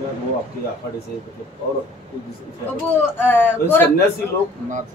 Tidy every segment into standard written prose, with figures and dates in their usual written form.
सकते हैं वो आपके अखाड़े से, मतलब और वो सन्यासी लोग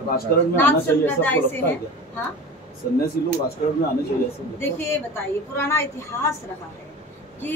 राजकारण में आना चाहिए, ऐसा आपको लगता है क्या? हाँ, सन्यासी लोग राजकारण में आने चाहिए ऐसा? देखिए बताइए, पुराना इतिहास रहा है कि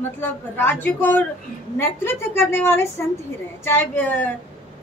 मतलब राज्य को नेतृत्व करने वाले संत ही रहे। चाहे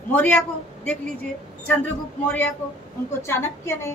मौर्य को देख लीजिए, चंद्रगुप्त मौर्य को, उनको चाणक्य ने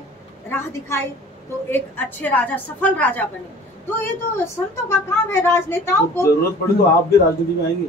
राह दिखाई तो एक अच्छे राजा, सफल राजा बने। तो ये तो संतों का काम है, राजनेताओं को जरूरत पड़े तो आप भी राजनीति में आएंगे?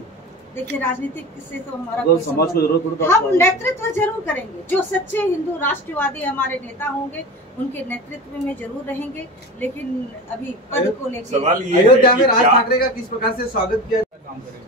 देखिए राजनीति से तो हमारा कोई समाज को जरूरत पड़े तो हम नेतृत्व जरूर करेंगे। जो सच्चे हिंदू राष्ट्रवादी हमारे नेता होंगे उनके नेतृत्व में जरूर रहेंगे, लेकिन अभी पद को लेकर अयोध्या में राज ठाकरे का किस प्रकार से स्वागत किया काम करेंगे?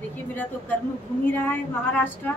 देखिए मेरा तो कर्म भूमि रहा है महाराष्ट्र,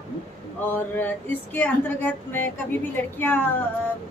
और इसके अंतर्गत में कभी भी लड़कियां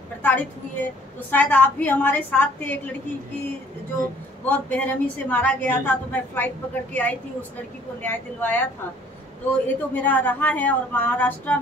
प्रताड़ित हुई है तो शायद आप भी हमारे साथ थे। एक लड़की की जो बहुत बेरहमी से मारा गया था, तो मैं फ्लाइट पकड़ के आई थी, उस लड़की को न्याय दिलवाया था। तो ये तो मेरा रहा है, और महाराष्ट्र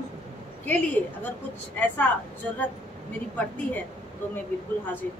के लिए अगर कुछ ऐसा जरूरत मेरी पड़ती है तो मैं बिल्कुल हाजिर।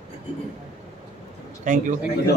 Thank you. एक मिनट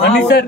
अनिल सर,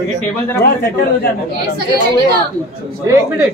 एक टेबल जरा सेटल हो जाना। एक मिनट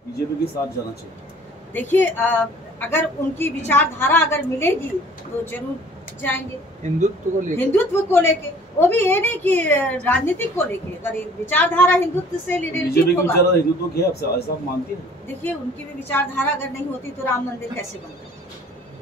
बीजेपी के साथ जाना चाहिए। देखिए अगर उनकी विचारधारा अगर मिलेगी तो जरूर जाएंगे। हिंदुत्व को लेकर वो भी ये नहीं कि राजनीतिक को लेके, अगर विचारधारा हिंदुत्व से बीजेपी की विचारधारा हिंदुत्व की है, ऐसा आप मानती हैं? देखिए उनकी भी विचारधारा अगर नहीं होती तो राम मंदिर कैसे बनता?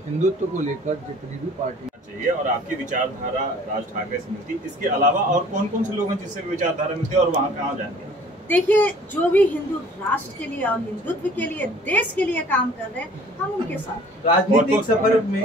हिंदुत्व को लेकर जितनी भी पार्टी चाहिए और आपकी विचारधारा राज ठाकरे से मिलती, इसके अलावा और कौन कौन से लोग हैं जिससे विचारधारा मिलती है और वहाँ कहाँ जाएंगे? देखिए जो भी हिंदू राष्ट्र के लिए और हिंदुत्व के लिए, देश के लिए काम कर रहे हैं, हम उनके साथ। राजनीतिक सफर में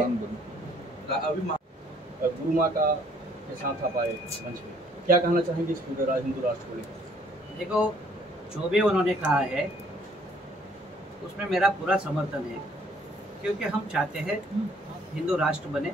अभी गुरु माँ का साथ आप आए मंच में, क्या कहना चाहेंगे इस हिंदू राष्ट्र को लेकर? देखो, जो भी उन्होंने कहा है उसमें मेरा पूरा समर्थन है, क्योंकि हम चाहते हैं हिंदू राष्ट्र बने,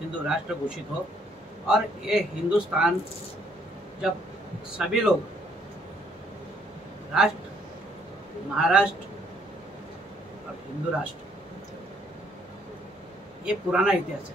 हिंदू राष्ट्र घोषित हो, और ये हिंदुस्तान जब सभी लोग राष्ट्र, महाराष्ट्र और हिंदू राष्ट्र, ये पुराना इतिहास है।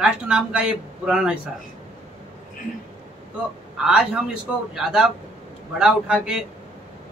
राष्ट्र नाम का ये पुराना हिस्सा है। तो आज हम इसको ज़्यादा बड़ा उठा के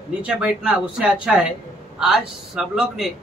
नीचे बैठना उससे अच्छा है आज सब लोग ने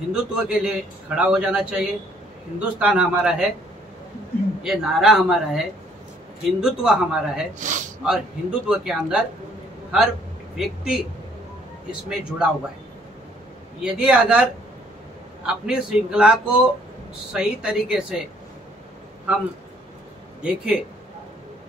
हिंदुत्व के लिए खड़ा हो जाना चाहिए। हिंदुस्तान हमारा है, ये नारा हमारा है, हिंदुत्व हमारा है, और हिंदुत्व के अंदर हर व्यक्ति इसमें जुड़ा हुआ है। यदि अगर अपनी श्रृंखला को सही तरीके से हम देखें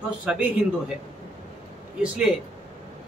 तो सभी हिंदू है, इसलिए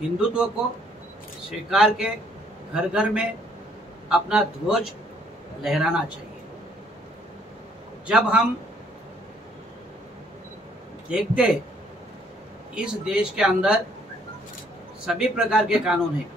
हिंदुत्व को स्वीकार के घर घर में अपना ध्वज लहराना चाहिए। जब हम देखते इस देश के अंदर सभी प्रकार के कानून हैं,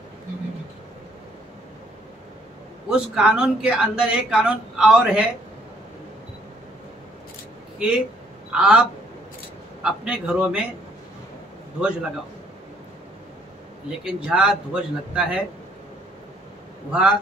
उस कानून के अंदर एक कानून और है कि आप अपने घरों में ध्वज लगाओ, लेकिन जहाँ ध्वज लगता है वहाँ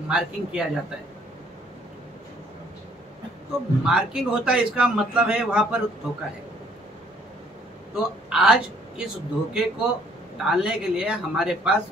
मार्किंग किया जाता है। तो मार्किंग होता है, इसका मतलब है वहाँ पर धोखा है। तो आज इस धोखे को टालने के लिए हमारे पास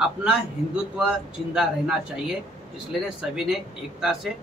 अपना हिंदुत्व जिंदा रहना चाहिए, इसलिए सभी ने एकता से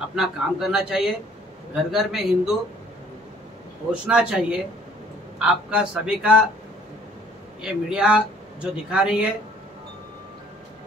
अपना काम करना चाहिए। घर घर में हिंदू पहुंचना चाहिए। आपका सभी का ये मीडिया जो दिखा रही है,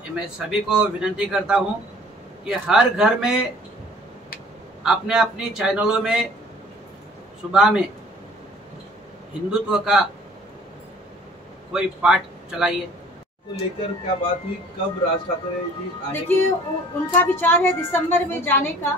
ये मैं सभी को विनती करता हूं कि हर घर में अपने अपनी चैनलों में सुबह में हिंदुत्व का कोई पाठ चलाइए। को लेकर क्या बात हुई, कब राज ठाकरे जी आने? देखिए उनका विचार है दिसंबर में जाने का,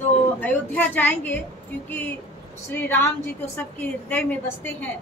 तो अयोध्या जाएंगे, क्योंकि श्री राम जी तो सबके हृदय में बसते हैं,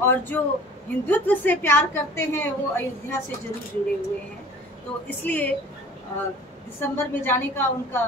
और जो हिंदुत्व से प्यार करते हैं वो अयोध्या से जरूर जुड़े हुए हैं। तो इसलिए दिसंबर में जाने का उनका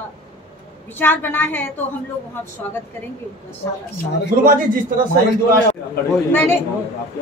विचार बना है तो हम लोग वहाँ स्वागत करेंगे उनका सारा। गुरुमा जी, जिस तरह से हिंदू राष्ट्र मैंने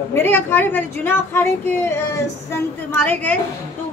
मेरे अखाड़े, मेरे जुना अखाड़े के संत मारे गए, तो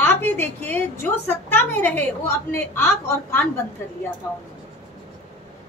आप ये देखिए जो सत्ता में रहे वो अपने आंख और कान बंद कर लिया था उन्होंने,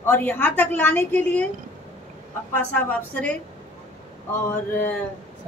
और यहाँ तक लाने के लिए अप्पा साहब अफसरे और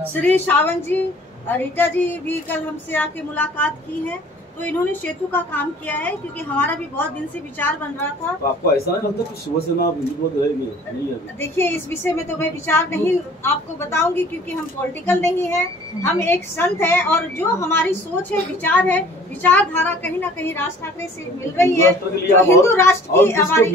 श्री सावंत जी, रीटा जी भी कल हमसे आके मुलाकात की है, तो इन्होंने सेतु का काम किया है, क्योंकि हमारा भी बहुत दिन से विचार बन रहा था। तो आपको ऐसा नहीं लगता कि शिवसेना आप हिंदुत्व रहेगी? नहीं है। देखिए, इस विषय में तो मैं विचार नहीं आपको बताऊंगी, क्योंकि हम पॉलिटिकल नहीं है, हम एक संत है, और जो हमारी सोच है, विचार है, विचारधारा कहीं ना कहीं राज ठाकरे से मिल रही है, जो हिंदू राष्ट्र की हमारी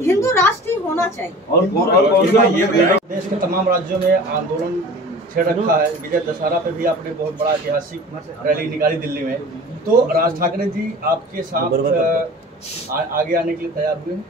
हिंदू राष्ट्र ही होना चाहिए। और देश के तमाम राज्यों में आंदोलन छेड़ रखा है। विजय दशहरा पे भी आपने बहुत बड़ा ऐतिहासिक रैली निकाली दिल्ली में, तो राज ठाकरे जी आपके साथ आगे आने के लिए तैयार हुए हैं?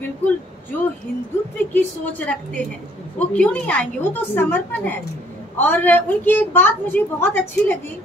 बिल्कुल, जो हिंदुत्व की सोच रखते हैं वो क्यों नहीं आएंगे, वो तो समर्पण है। और उनकी एक बात मुझे बहुत अच्छी लगी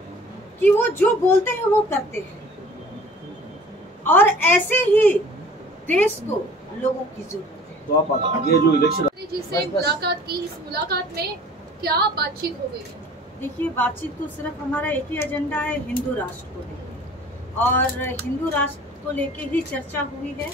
कि वो जो बोलते हैं वो करते हैं, और ऐसे ही देश को लोगों की जरूरत है। तो आप आगे जो इलेक्शन जी से मुलाकात की, इस मुलाकात में क्या बातचीत हो गई? देखिए, बातचीत तो सिर्फ हमारा एक ही एजेंडा है, हिंदू राष्ट्र को लेकर, और हिंदू राष्ट्र को लेके ही चर्चा हुई है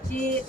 कि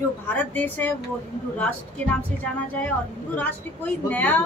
जो भारत देश है वो हिंदू राष्ट्र के नाम से जाना जाए। और हिंदू राष्ट्र कोई नया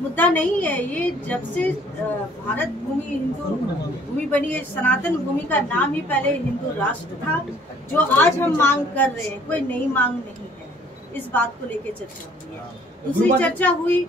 मुद्दा नहीं है, ये जब से भारत भूमि हिंदू भूमि बनी है, सनातन भूमि का नाम ही पहले हिंदू राष्ट्र था। जो आज हम मांग कर रहे हैं कोई नई मांग नहीं है, इस बात को लेके चर्चा हुई है। दूसरी चर्चा हुई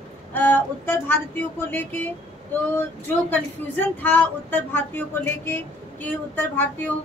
उत्तर भारतीयों को लेके, तो जो कंफ्यूजन था उत्तर भारतीयों को लेके कि उत्तर भारतीयों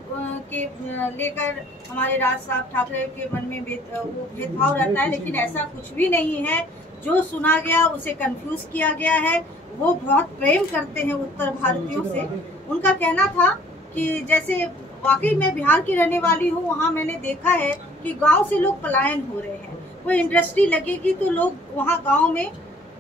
के लेकर हमारे राज साहब ठाकरे के मन में वो भेदभाव रहता है, लेकिन ऐसा कुछ भी नहीं है। जो सुना गया उसे कंफ्यूज किया गया है। वो बहुत प्रेम करते हैं उत्तर भारतीयों से। उनका कहना था कि जैसे वाकई मैं बिहार की रहने वाली हूँ, वहाँ मैंने देखा है कि गांव से लोग पलायन हो रहे हैं। कोई इंडस्ट्री लगेगी तो लोग वहाँ गांव में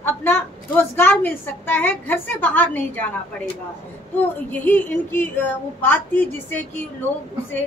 अपना रोजगार मिल सकता है, घर से बाहर नहीं जाना पड़ेगा। तो यही इनकी वो बात थी जिससे कि लोग उसे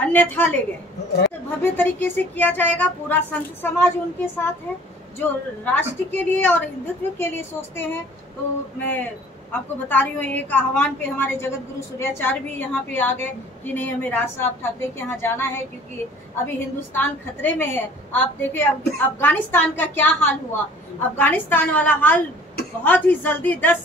अन्यथा ले गए। भव्य तरीके से किया जाएगा, पूरा संत समाज उनके साथ है, जो राष्ट्र के लिए और हिंदुत्व के लिए सोचते हैं। तो मैं आपको बता रही हूँ, एक आह्वान पे हमारे जगत गुरु सूर्याचार्य भी यहाँ पे आ गए कि नहीं, हमें राज साहब ठाकरे के यहाँ जाना है, क्योंकि अभी हिंदुस्तान खतरे में है। आप देखें अफगानिस्तान का क्या हाल हुआ, अफगानिस्तान वाला हाल बहुत ही जल्दी 10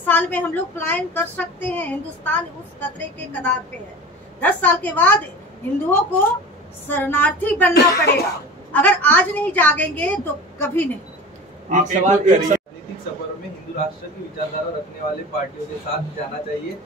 साल में हम लोग पलायन कर सकते हैं। हिंदुस्तान उस खतरे के कगार पे है। 10 साल के बाद हिंदुओं को शरणार्थी बनना पड़ेगा। अगर आज नहीं जागेंगे तो कभी नहीं। एक सवाल राजनीतिक सफर में हिंदू राष्ट्र की विचारधारा रखने वाले पार्टियों के साथ जाना चाहिए,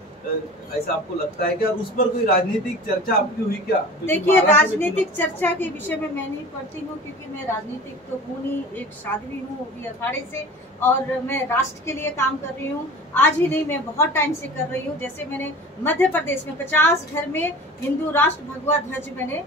ऐसा आपको लगता है क्या? और उस पर कोई राजनीतिक चर्चा आपकी हुई क्या? देखिए, राजनीतिक चर्चा के विषय में मैं नहीं पढ़ती हूँ, क्योंकि मैं राजनीतिक तो हूँ नहीं, एक साध्वी हूँ, वो भी अखाड़े से, और मैं राष्ट्र के लिए काम कर रही हूँ। आज ही नहीं, मैं बहुत टाइम से कर रही हूँ। जैसे मैंने मध्य प्रदेश में 50 घर में हिंदू राष्ट्र भगवा ध्वज मैंने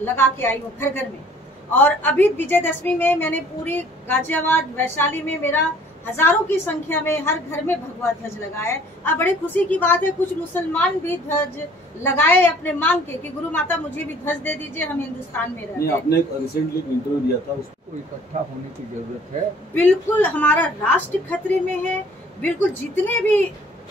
लगा के आई हूँ, घर घर में। और अभी विजयदशमी में मैंने पूरी गाजियाबाद, वैशाली में मेरा हजारों की संख्या में हर घर में भगवा ध्वज लगाए। अब बड़ी खुशी की बात है, कुछ मुसलमान भी ध्वज लगाए अपने मांग के कि गुरु माता मुझे भी ध्वज दे दीजिए, हम हिंदुस्तान में रहते हैं। आपने रिसेंटली इंटरव्यू दिया था, उसको इकट्ठा होने की जरूरत है। बिल्कुल, हमारा राष्ट्र खतरे में है। बिल्कुल, जितने भी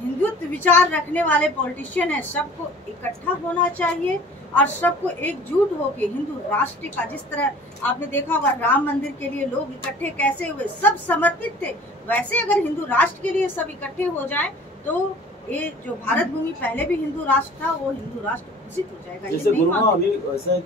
हिंदुत्व विचार रखने वाले पॉलिटिशियन हैं, सबको इकट्ठा होना चाहिए और सबको एकजुट होके हिंदू राष्ट्र का, जिस तरह आपने देखा होगा राम मंदिर के लिए लोग इकट्ठे कैसे हुए, सब समर्पित थे, वैसे अगर हिंदू राष्ट्र के लिए सब इकट्ठे हो जाएं तो ये जो भारत भूमि पहले भी हिंदू राष्ट्र था, वो हिंदू राष्ट्र घोषित हो जाएगा। जैसे गुरुमा अभी ऐसा है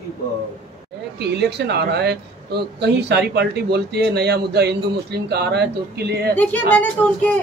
कि इलेक्शन आ रहा है तो कहीं सारी पार्टी बोलती है नया मुद्दा हिंदू मुस्लिम का आ रहा है, तो उसके लिए देखिए, मैंने तो उनके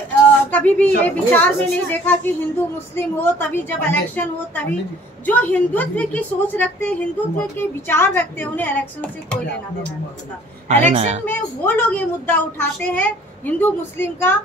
कभी भी ये विचार में नहीं देखा कि हिंदू मुस्लिम हो तभी जब इलेक्शन हो तभी। जो हिंदुत्व की सोच रखते हैं, हिंदुत्व के विचार रखते हैं, उन्हें इलेक्शन से कोई लेना देना नहीं होता। इलेक्शन में वो लोग ये मुद्दा उठाते हैं हिंदू मुस्लिम का,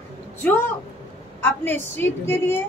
जो अपने सीट के लिए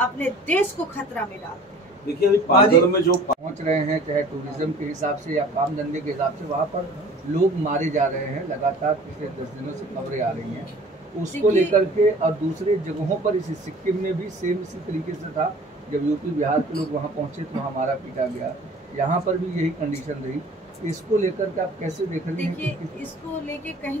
अपने देश को खतरा में डालते हैं। देखिए, अभी पालघर में जो पहुंच रहे हैं, चाहे टूरिज्म के हिसाब से या काम धंधे के हिसाब से, वहाँ पर लोग मारे जा रहे हैं। लगातार पिछले 10 दिनों से खबरें आ रही हैं उसको लेकर के। और दूसरे जगहों पर इसी सिक्किम में भी सेम इसी तरीके से था, जब यूपी बिहार के लोग वहाँ पहुँचे तो वहाँ मारा पीटा गया। यहाँ पर भी यही कंडीशन रही। इसको लेकर के आप कैसे देख रहे हैं? देखिए, इसको लेके कहीं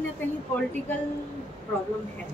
ना कहीं पॉलिटिकल प्रॉब्लम है,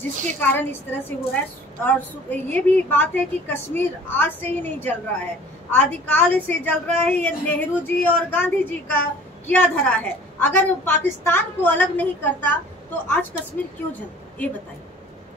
जिसके कारण इस तरह से हो रहा है। और ये भी बात है कि कश्मीर आज से ही नहीं जल रहा है, आदिकाल से जल रहा है। ये नेहरू जी और गांधी जी का किया धरा है। अगर पाकिस्तान को अलग नहीं करता तो आज कश्मीर क्यों जलता, ये बताइए।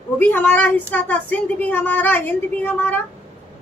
वो भी हमारा हिस्सा था, सिंध भी हमारा, हिंद भी हमारा,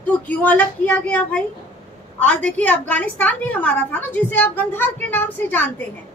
तो क्यों अलग किया गया भाई? आज देखिए, अफगानिस्तान भी हमारा था ना, जिसे आप गंधार के नाम से जानते हैं।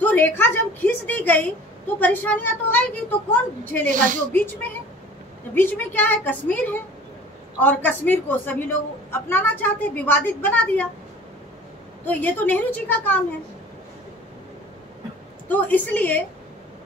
तो रेखा जब खींच दी गई तो परेशानियां तो आएगी, तो कौन झेलेगा? जो बीच में है। बीच में क्या है? कश्मीर है, और कश्मीर को सभी लोग अपनाना चाहते, विवादित बना दिया। तो ये तो नेहरू जी का काम है। तो इसलिए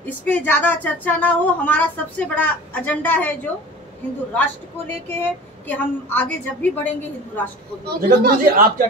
इस पे ज्यादा चर्चा ना हो। हमारा सबसे बड़ा एजेंडा है जो हिंदू राष्ट्र को लेके है, कि हम आगे जब भी बढ़ेंगे हिंदू राष्ट्र को लेके। जगत गुरु जी, आप क्या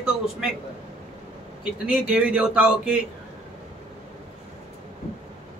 तो उसमें कितनी देवी देवताओं की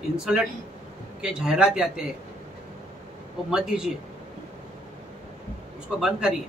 इंसल्ट के जाहिरात आते हैं, वो मत दीजिए, उसको बंद करिए।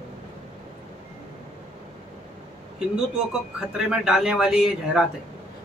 हिंदुत्व को खतरे में डालने वाली ये जाहिरात है।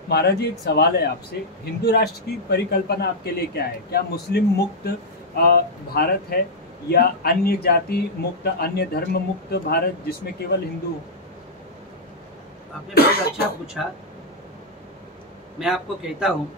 महाराज जी, एक सवाल है आपसे। हिंदू राष्ट्र की परिकल्पना आपके लिए क्या है? क्या मुस्लिम मुक्त भारत है, या अन्य जाति मुक्त, अन्य धर्म मुक्त भारत जिसमें केवल हिंदू? आपने बहुत अच्छा पूछा। मैं आपको कहता हूँ,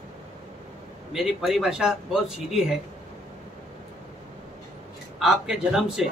मेरी परिभाषा बहुत सीधी है। आपके जन्म से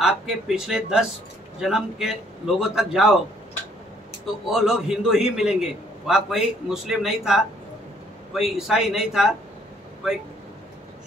आपके पिछले 10 जन्म के लोगों तक जाओ तो वो लोग हिंदू ही मिलेंगे। वहाँ कोई मुस्लिम नहीं था, कोई ईसाई नहीं था, कोई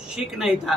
सिख नहीं था।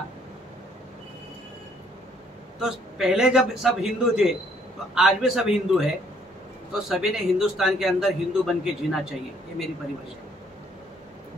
तो पहले जब सब हिंदू थे तो आज भी सब हिंदू है, तो सभी ने हिंदुस्तान के अंदर हिंदू बन के जीना चाहिए। ये मेरी परिभाषा है।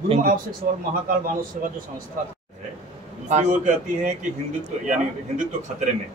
गुरु, आपसे एक सवाल, महाकाल मानव सेवा जो संस्था है, दूसरी ओर कहती है कि हिंदुत्व यानी हिंदुत्व खतरे में।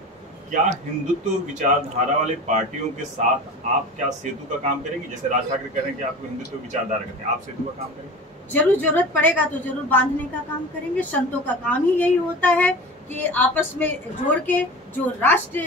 क्या हिंदुत्व विचारधारा वाले पार्टियों के साथ आप क्या सेतु का काम करेंगे? जैसे राज ठाकरे कह रहे हैं कि आपको हिंदुत्व विचारधारा करते हैं, आप सेतु का काम करेंगे? जरूर जरूरत पड़ेगा तो जरूर बांधने का काम करेंगे। संतों का काम ही यही होता है कि आपस में जोड़ के जो राष्ट्र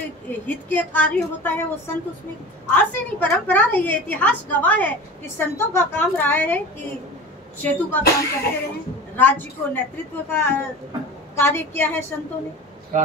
हित के कार्य होता है वो संत उसमें आज से नहीं, परंपरा रही है, इतिहास गवाह है कि संतों का काम रहा है कि सेतु का काम करते रहे। राज्य को नेतृत्व का कार्य किया है संतों ने। क्या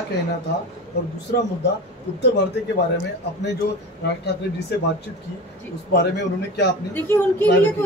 कहना था? और दूसरा मुद्दा उत्तर भारत के बारे में, अपने जो राज ठाकरे जी से बातचीत की उस बारे में उन्होंने क्या अपनी? देखिए, उनके लिए तो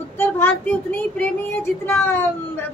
उत्तर भारतीय उतने ही प्रेमी है जितना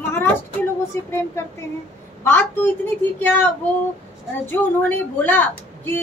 महाराष्ट्र के लोगों से प्रेम करते हैं। बात तो इतनी थी क्या, वो जो उन्होंने बोला कि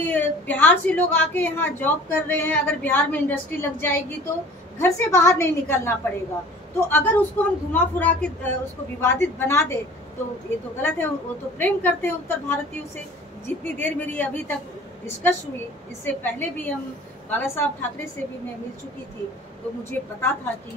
बिहार से लोग आके यहाँ जॉब कर रहे हैं, अगर बिहार में इंडस्ट्री लग जाएगी तो घर से बाहर नहीं निकलना पड़ेगा। तो अगर उसको हम घुमा फुरा के उसको विवादित बना दे तो ये तो गलत है। वो तो प्रेम करते हैं उत्तर भारतीयों से। जितनी देर मेरी अभी तक डिस्कस हुई, इससे पहले भी हम बाला साहब ठाकरे से भी मैं मिल चुकी थी, तो मुझे पता था कि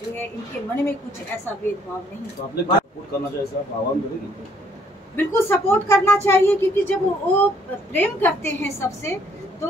जो है इनके मन में कुछ ऐसा भेदभाव नहीं। तो आपने सपोर्ट करना चाहिए, सर आह्वान करेगी? बिल्कुल सपोर्ट करना चाहिए, क्योंकि जब वो प्रेम करते हैं सबसे तो,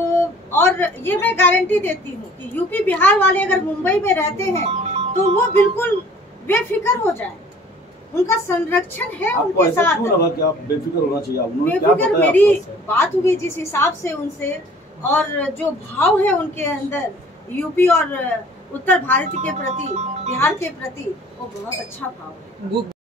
और ये मैं गारंटी देती हूँ कि यूपी बिहार वाले अगर मुंबई में रहते हैं तो वो बिल्कुल बेफिक्र हो जाए। उनका संरक्षण है उनके साथ। क्यों लगा कि आप बेफिक्र होना चाहिए? बेफिक्र मेरी बात हुई जिस हिसाब से उनसे, और जो भाव है उनके अंदर यूपी और उत्तर भारत के प्रति, बिहार के प्रति, वो बहुत अच्छा भाव है।